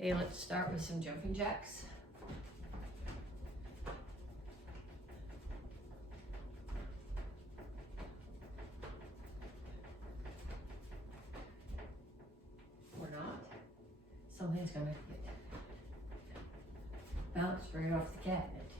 Okay, let's start with some jumping jacks. Or not. Something's gonna get bounced right off the cabinet.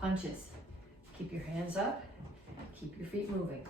Punches. Keep your hands up. Keep your feet moving.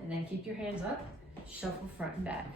And then keep your hands up, shuffle front and back.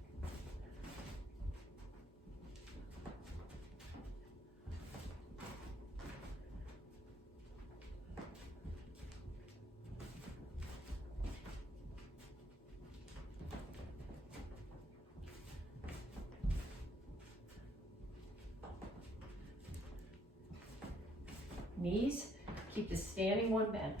Knees, keep the standing one bent.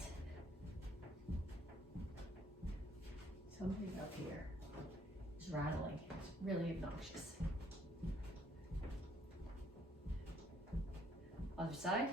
Something up here is rattling. It's really obnoxious. Other side.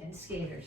And skaters.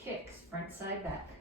Kicks, front, side, back.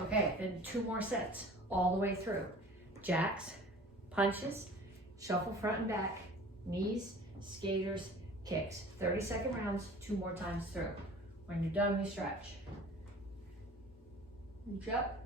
Okay, then 2 more sets all the way through. Jacks, punches, shuffle front and back, knees, skaters, kicks. 30-second rounds, 2 more times through. When you're done, we stretch. Reach up.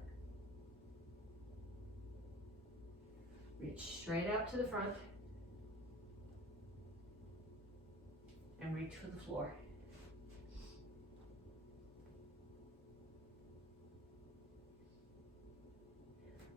Reach straight out to the front. And reach for the floor.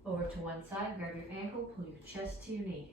Over to one side, grab your ankle, pull your chest to your knee.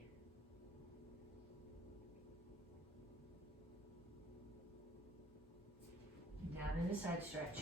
Down in the side stretch.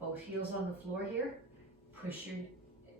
Both heels on the floor here. Push your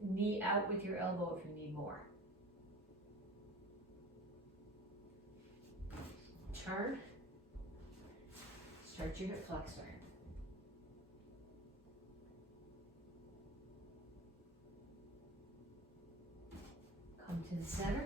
knee out with your elbow if you need more. Turn. Stretch your hip flexor. Come to the center,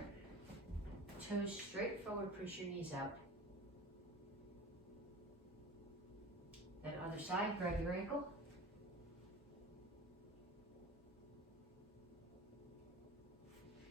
toes straight forward, push your knees out. Then other side, grab your ankle.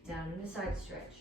Down in the side stretch.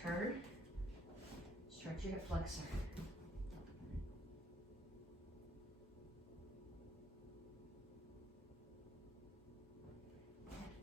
Turn, stretch your hip flexor.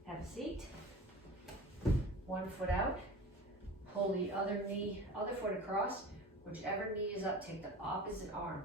Have a seat. One foot out. Pull the other foot across. Whichever knee is up, take the opposite arm.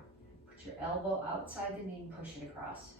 Put your elbow outside the knee and push it across.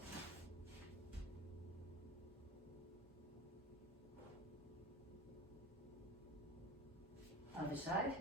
Other side.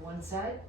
one side.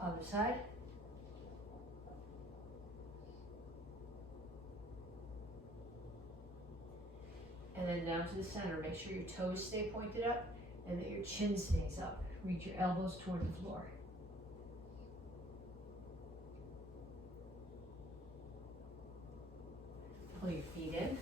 Other side. And then down to the center. Make sure your toes stay pointed up and that your chin stays up. Reach your elbows toward the floor. Pull your feet in.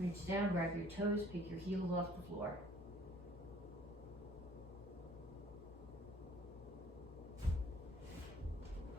Reach down, grab your toes, pick your heels off the floor.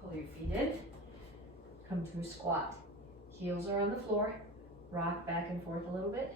Pull your feet in. Come to a squat. Heels are on the floor. Rock back and forth a little bit.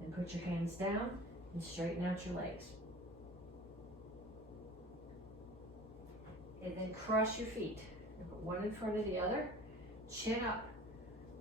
Then put your hands down and straighten out your legs. And then cross your feet. And put one in front of the other. Chin up.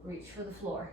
Reach for the floor.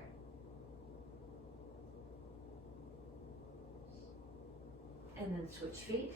And then switch feet.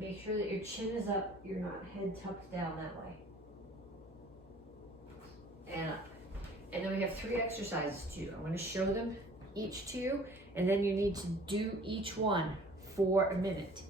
Make sure that your chin is up. You're not head tucked down that way. And up. And then we have 3 exercises to do. I'm going to show them each to you, and then you need to do each one for a minute.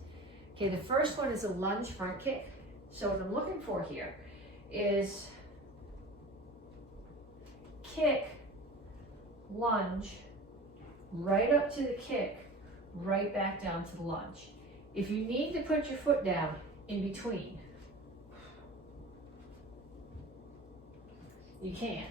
Okay, the first one is a lunge front kick. So what I'm looking for here is kick, lunge, right up to the kick, right back down to the lunge. If you need to put your foot down in between, you can.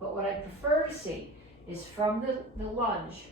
But what I prefer to see is from the lunge,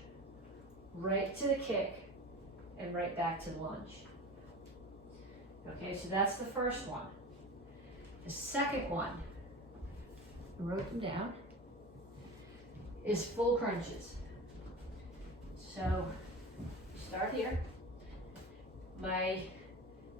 right to the kick, and right back to the lunge. Okay, so that's the first one. The second one, I wrote them down, is full crunches. So, start here. My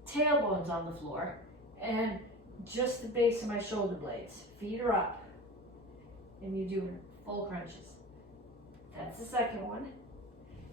tailbone's on the floor, and just the base of my shoulder blades. Feet are up, and you do full crunches. That's the second one.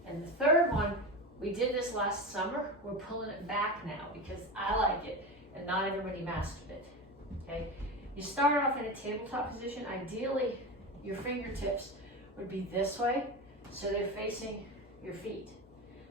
And the third one, we did this last summer. We're pulling it back now because I like it, and not everybody mastered it. Okay? You start off in a tabletop position. Ideally, your fingertips would be this way, so they're facing your feet.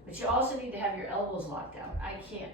But you also need to have your elbows locked out. I can't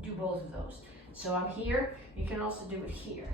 do both of those. So I'm here. You can also do it here.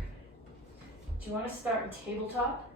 Do you want to start in tabletop?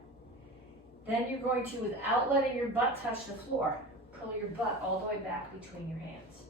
Then you're going to, without letting your butt touch the floor, pull your butt all the way back between your hands.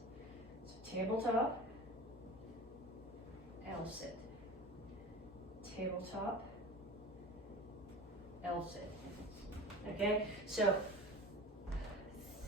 So tabletop, L sit. Tabletop, L sit. Okay, so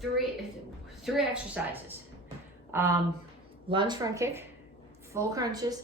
three exercises. Lunge front kick, full crunches,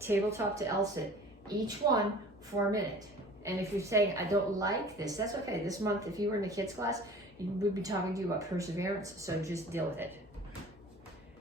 tabletop to L sit. Each one for a minute. And if you're saying, I don't like this, that's okay. This month, if you were in the kids class, we would be talking to you about perseverance, so just deal with it.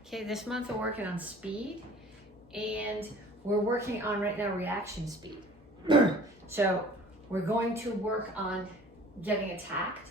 Okay, this month we're working on speed, and we're working on right now reaction speed. So we're going to work on getting attacked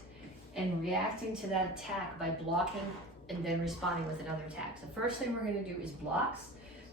and reacting to that attack by blocking and then responding with another attack. The first thing we're going to do is blocks.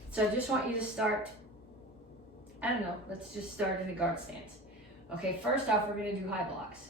So I just want you to start, I don't know, let's just start in a guard stance. Okay, first off, we're going to do high blocks.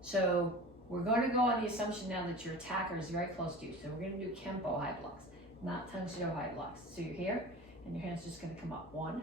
So we're going to go on the assumption now that your attacker is very close to you. So we're going to do Kempo high blocks, not Tang Soo Do high blocks. So you're here, and your hand's just going to come up. 1,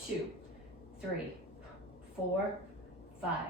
2, 3, 4, 5.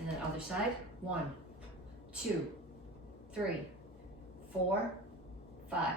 And then other side. 1, 2, 3, 4, 5.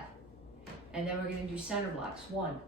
And then we're going to do center blocks. 1,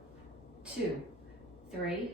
2, 3,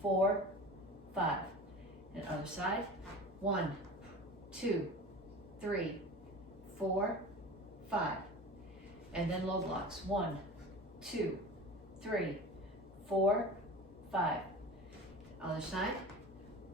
4, 5. And other side. 1, 2, 3, 4, 5. And then low blocks. 1, 2, 3, 4, 5. Other side.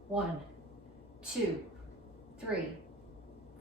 1, 2, 3,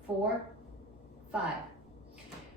4, 5.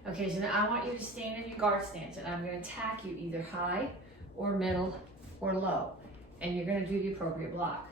Okay, so now I want you to stand in your guard stance, and I'm going to attack you either high or middle or low. And you're going to do the appropriate block.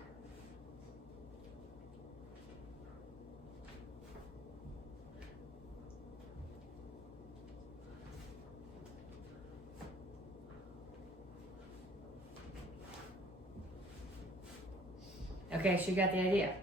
Okay, so you got the idea.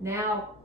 Now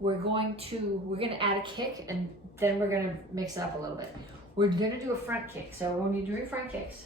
we're gonna add a kick, and then we're gonna mix it up a little bit. We're gonna do a front kick. So when you're doing front kicks,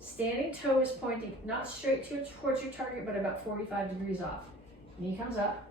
standing toe is pointing not straight towards your target, but about 45 degrees off. Knee comes up,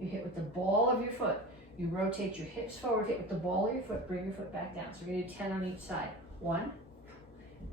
you hit with the ball of your foot. You rotate your hips forward, hit with the ball of your foot, bring your foot back down. So we're gonna do 10 on each side. 1,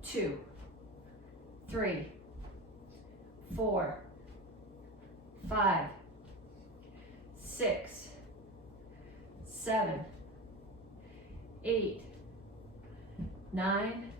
2, 3, 4, 5, 6, 7, 8, 9,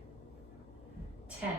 10.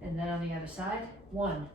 And then on the other side, 1,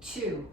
2,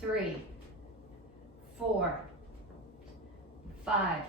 3, 4, 5,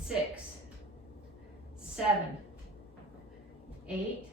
6, 7, 8,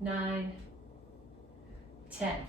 9, 10.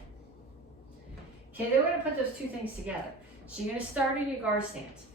Okay, then we're going to put those two things together. So you're going to start in your guard stance,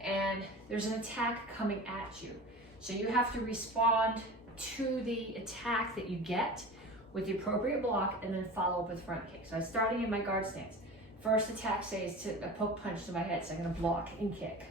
and there's an attack coming at you. So you have to respond to the attack that you get with the appropriate block, and then follow up with front kick. So I'm starting in my guard stance. First attack, say, is to a poke punch to my head, so I'm going to block and kick.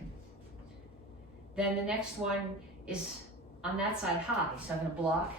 Then the next one is on that side high, so I'm going to block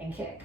and kick.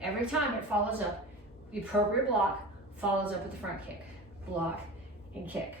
Every time it follows up, the appropriate block follows up with the front kick, block and kick.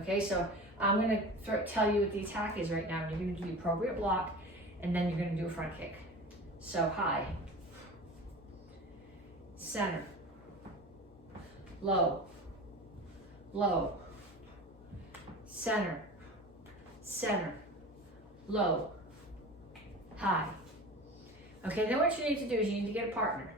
Okay, so I'm going to tell you what the attack is right now. You're going to do the appropriate block, and then you're going to do a front kick. So high, center, low, low, center, center, low, high. Okay, then what you need to do is you need to get a partner.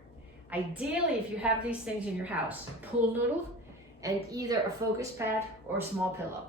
Ideally, if you have these things in your house, pool noodle and either a focus pad or a small pillow.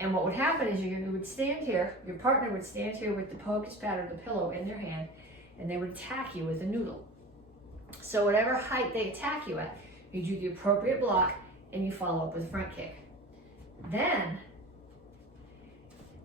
And what would happen is you would stand here, your partner would stand here with the focus pad or the pillow in their hand, and they would attack you with a noodle. So whatever height they attack you at, you do the appropriate block and you follow up with a front kick. Then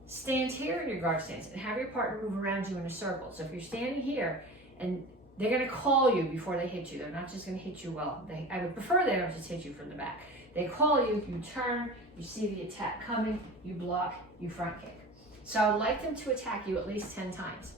stand here in your guard stance and have your partner move around you in a circle. So if you're standing here, and they're going to call you before they hit you. They're not just going to hit you well. I would prefer they don't just hit you from the back. They call you, you turn, you see the attack coming, you block, you front kick. So I would like them to attack you at least 10 times.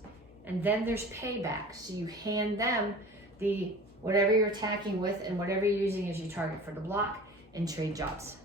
And then there's payback. So you hand them the whatever you're attacking with and whatever you're using as your target for the block, and trade jobs.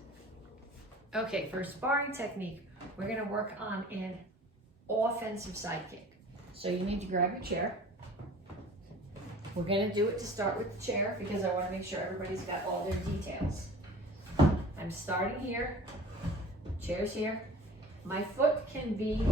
Okay, for sparring technique, we're going to work on an offensive sidekick. So you need to grab your chair. We're going to do it to start with the chair because I want to make sure everybody's got all their details. I'm starting here, chair's here. My foot can be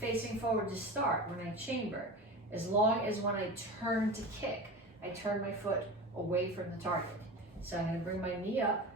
facing forward to start when I chamber, as long as when I turn to kick, I turn my foot away from the target. So I'm going to bring my knee up,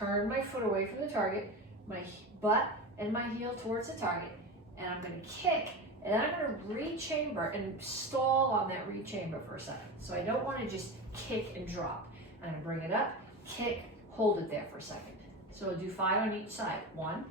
turn my foot away from the target, my butt and my heel towards the target, and I'm going to kick, and then I'm going to re-chamber and stall on that re-chamber for a second. So I don't want to just kick and drop. I'm going to bring it up, kick, hold it there for a second. So we'll do 5 on each side. 1,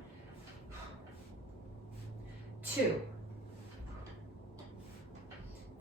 2,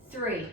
3,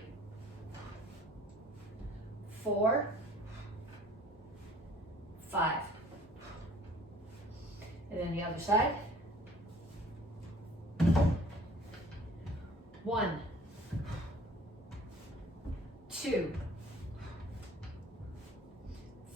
4, 5. And then the other side. 1, 2,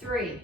3,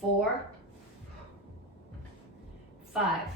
4, 5.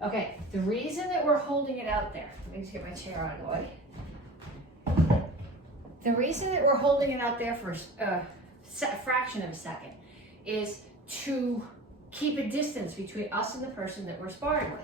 Okay, the reason that we're holding it out there, let me just get my chair out of the way. The reason that we're holding it out there for a fraction of a second is to keep a distance between us and the person that we're sparring with.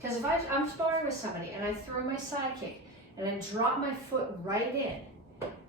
Because if I'm sparring with somebody and I throw my sidekick and I drop my foot right in,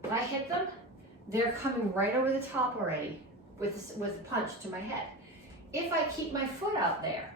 if I hit them, they're coming right over the top already with a punch to my head. If I keep my foot out there,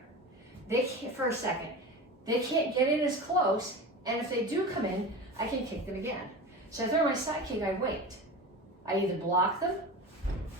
they can't, for a second, they can't get in as close, and if they do come in, I can kick them again. So I throw my sidekick, I wait. I either block them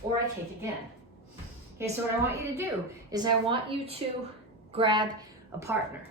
or I kick again. Okay, so what I want you to do is I want you to grab a partner.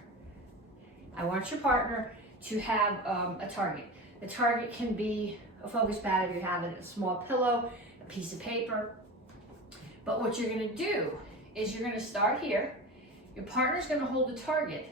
I want your partner to have a target. The target can be a focus pad if you have it, a small pillow, a piece of paper. But what you're gonna do is you're gonna start here. Your partner's gonna hold the target.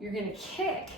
You're gonna kick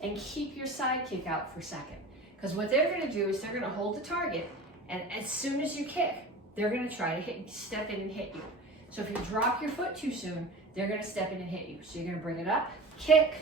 and keep your side kick out for a second. Because what they're gonna do is they're gonna hold the target, and as soon as you kick, they're gonna try to step in and hit you. So if you drop your foot too soon, they're gonna step in and hit you. So you're gonna bring it up, kick,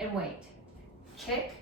and wait. Kick,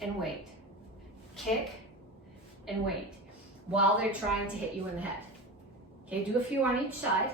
and wait. Kick, and wait. While they're trying to hit you in the head. Okay, do a few on each side.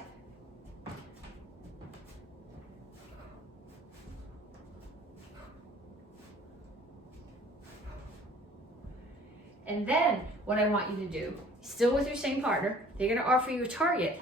And then what I want you to do, still with your same partner, they're gonna offer you a target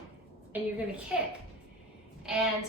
and you're gonna kick and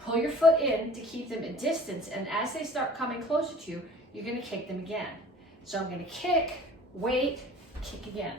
pull your foot in to keep them at distance. And as they start coming closer to you, you're gonna kick them again. So I'm gonna kick, wait, kick again.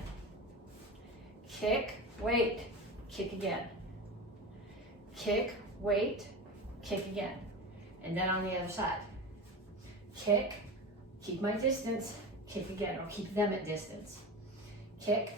Kick, wait, kick again. Kick, wait, kick again. And then on the other side. Kick, keep my distance, kick again, or keep them at distance. Kick,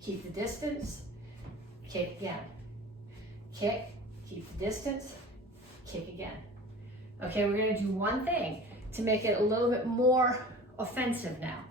keep the distance, kick again. Kick, keep the distance, kick again. Okay, we're gonna do one thing to make it a little bit more offensive now.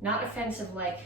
Not offensive like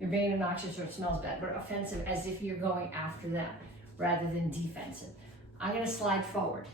you're being obnoxious or it smells bad, but offensive as if you're going after them rather than defensive. I'm gonna slide forward.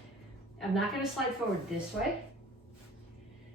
I'm not gonna slide forward this way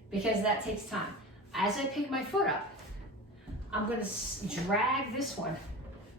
because that takes time. As I pick my foot up, I'm gonna drag this one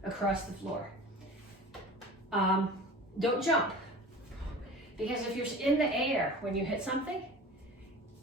across the floor. Don't jump, because if you're in the air when you hit something,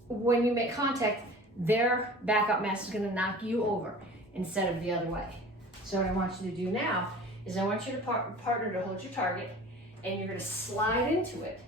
when you make contact, their backup mass is gonna knock you over instead of the other way. So what I want you to do now is I want your partner to hold your target, and you're gonna slide into it,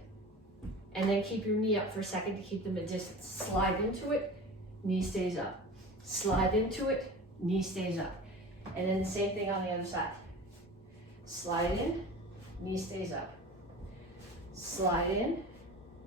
and then keep your knee up for a second to keep them at distance. Slide into it, knee stays up. Slide into it, knee stays up. And then the same thing on the other side. Slide in, knee stays up. Slide in,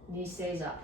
knee stays up.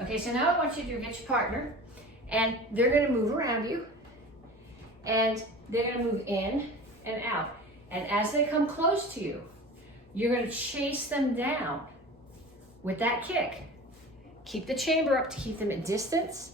Okay, so now I want you to get your partner, and they're gonna move around you, and they're gonna move in and out. And as they come close to you, you're gonna chase them down with that kick. Keep the chamber up to keep them at distance,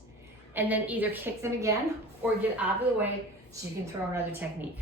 and then either kick them again or get out of the way so you can throw another technique.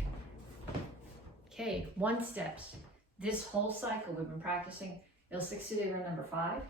Okay, 1 steps. This whole cycle we've been practicing Il Succedere number 5,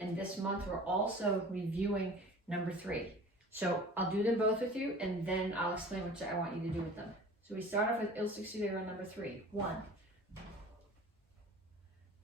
and this month we're also reviewing number 3. So I'll do them both with you, and then I'll explain what I want you to do with them. So we start off with Il Succedere number 3. 1,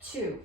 2,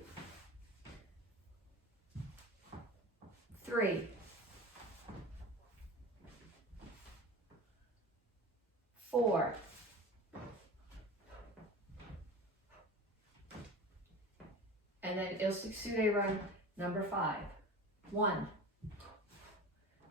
3, 4, and then Il Succedere number 5. 1,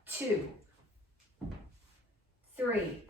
2, 3,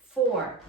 4,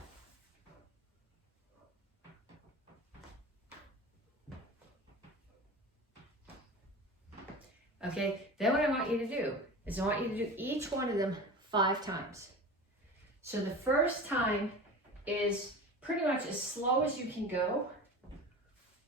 okay, then what I want you to do is I want you to do each one of them 5 times. So the first time is pretty much as slow as you can go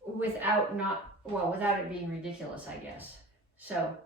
without it being ridiculous, I guess. So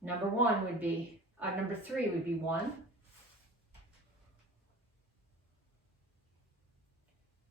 number 1 would be, number 3 would be 1,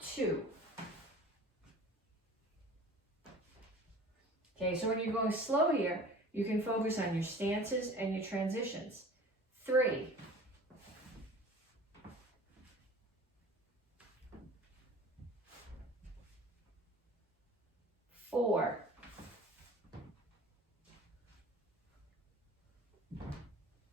2. Okay, so when you're going slow here, you can focus on your stances and your transitions. 3, 4, 4,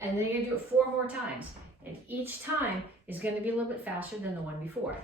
and then you're gonna do it 4 more times. And each time is gonna be a little bit faster than the one before.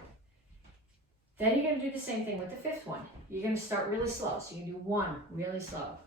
Then you're gonna do the same thing with the 5th one. You're gonna start really slow. So you can do 1 really slow,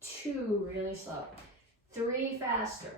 2 really slow, 3 faster,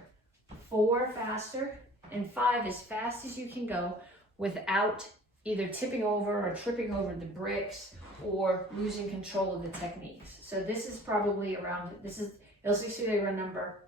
4 faster, and 5 as fast as you can go without either tipping over or tripping over the bricks or losing control of the techniques. So this is probably around, this is LC run number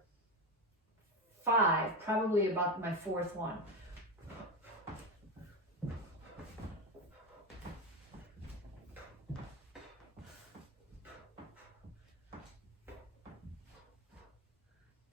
5, probably about my 4th one.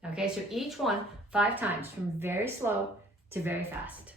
Okay, so each one 5 times, from very slow to very fast.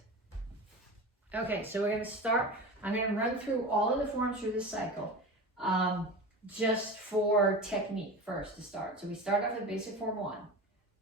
Okay, so we're gonna start, I'm gonna run through all of the forms through this cycle, just for technique first to start. So we start off with basic form 1.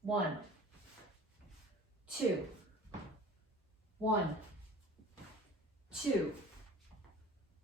1, 2, 1, 2,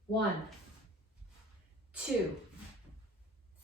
1, 2,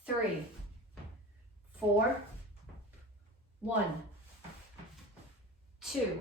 3, 4, 1, 2,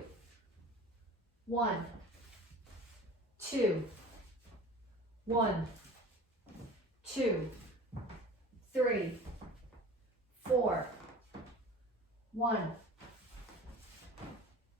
1, 2, 1, 2, 3, 4, 1,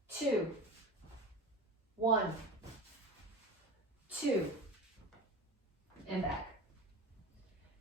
2, 1, 2, and back.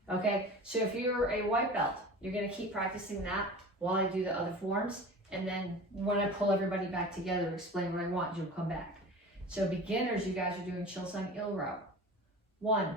Okay, so if you're a white belt, you're going to keep practicing that while I do the other forms, and then when I pull everybody back together to explain what I want, you'll come back. So beginners, you guys are doing Chilsung Il row. 1,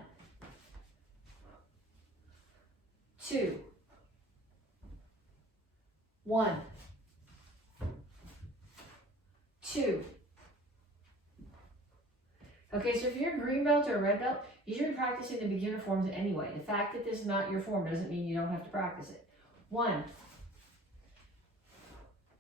2, 1, 2. Okay, so if you're a green belt or a red belt, you should be practicing the beginner forms anyway. The fact that this is not your form doesn't mean you don't have to practice it. 1,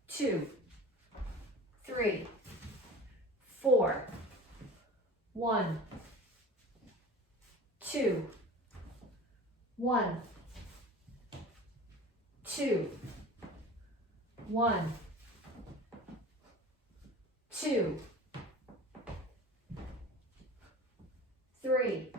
2, 3, 4, 1, 2, 1, 2, 1, 2, 3,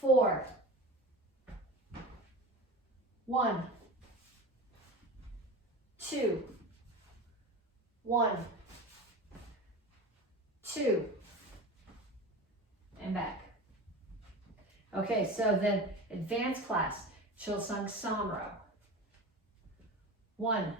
4, 1, 2, 1, 2, and back. Okay, so then advanced class, Chilsung Samro. 1,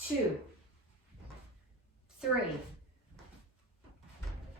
2, 3,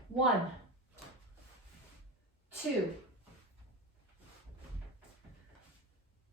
1, 2,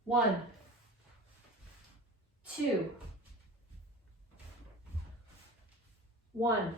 1, 2, 1,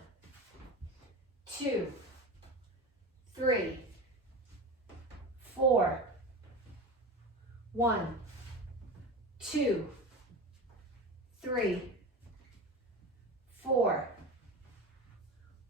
2, 3, 4, 1, 2, 3, 4,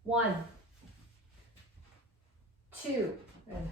1, 2, and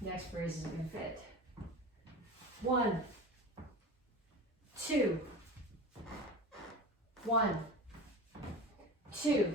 next phrase isn't going to fit. 1, 2, 1, 2,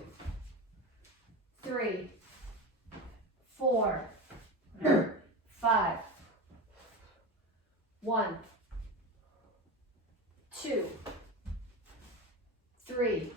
3, 4, 5, 1, 2, 3,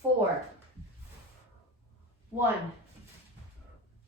4, 1,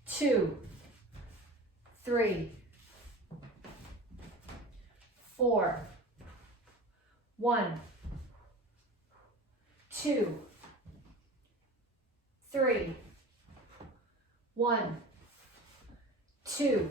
2, 3, 4, 1, 2, 3, 1, 2,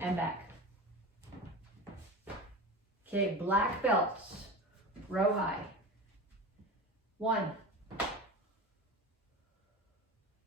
and back. Okay, black belts, row high. 1,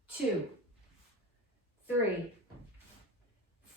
2, 3,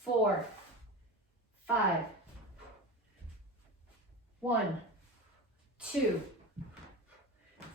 4, 5, 1, 2,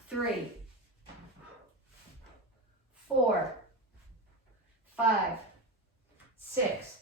3, 4, 5, 6,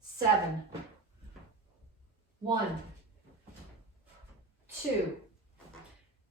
7, 1, 2,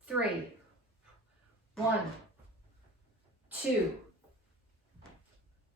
3, 1, 2,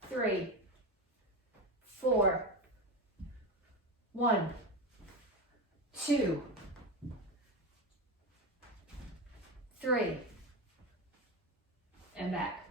3, 4, 1, 2, 3, and back.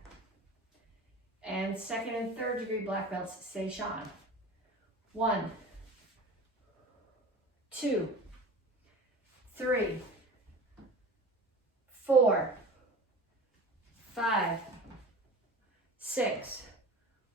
And second and third degree black belts, Seishan. 1, 2, 3, 4, 5, 6,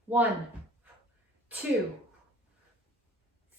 1, 2,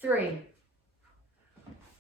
3,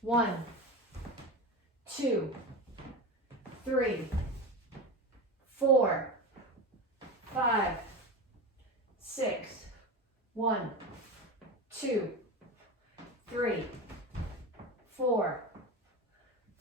1, 2, 3, 4, 5, 6, 1, 2, 3, 4,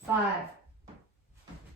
5,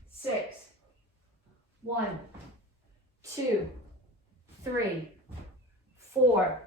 6, 1, 2, 3, 4,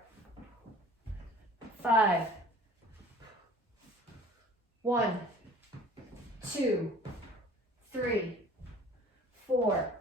5, 1, 2, 3, 4,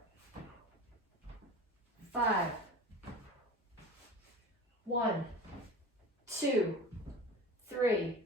5, 1, 2, 3,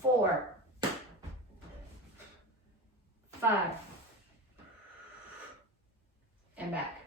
4, 5, and back.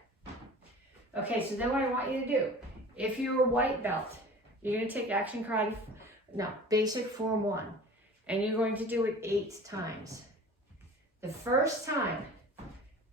Okay, so then what I want you to do, if you're a white belt, you're going to take action karate, basic form 1, and you're going to do it 8 times. The first time,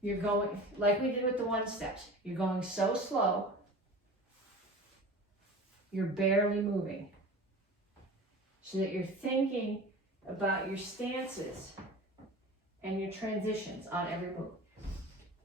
you're going, like we did with the 1 steps, you're going so slow, you're barely moving. So that you're thinking about your stances and your transitions on every move.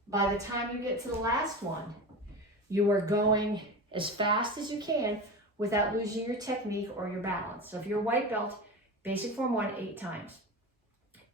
By the time you get to the last one, you are going as fast as you can without losing your technique or your balance. So if you're a white belt, basic form 1, 8 times.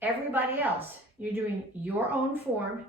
Everybody else, you're doing your own form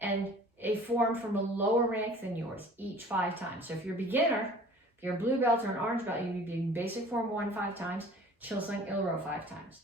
and a form from a lower rank than yours, each 5 times. So if you're a beginner, if you're a blue belt or an orange belt, you'd be doing basic form 1 5 times, Chilsung Il-ro 5 times.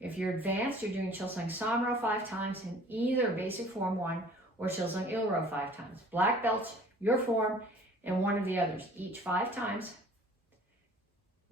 If you're advanced, you're doing Chilsung Sam-ro 5 times in either basic form 1 or Chilsung Il-ro 5 times. Black belts, your form, and one of the others, each 5 times.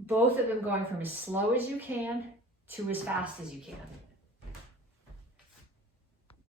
Both of them going from as slow as you can to as fast as you can.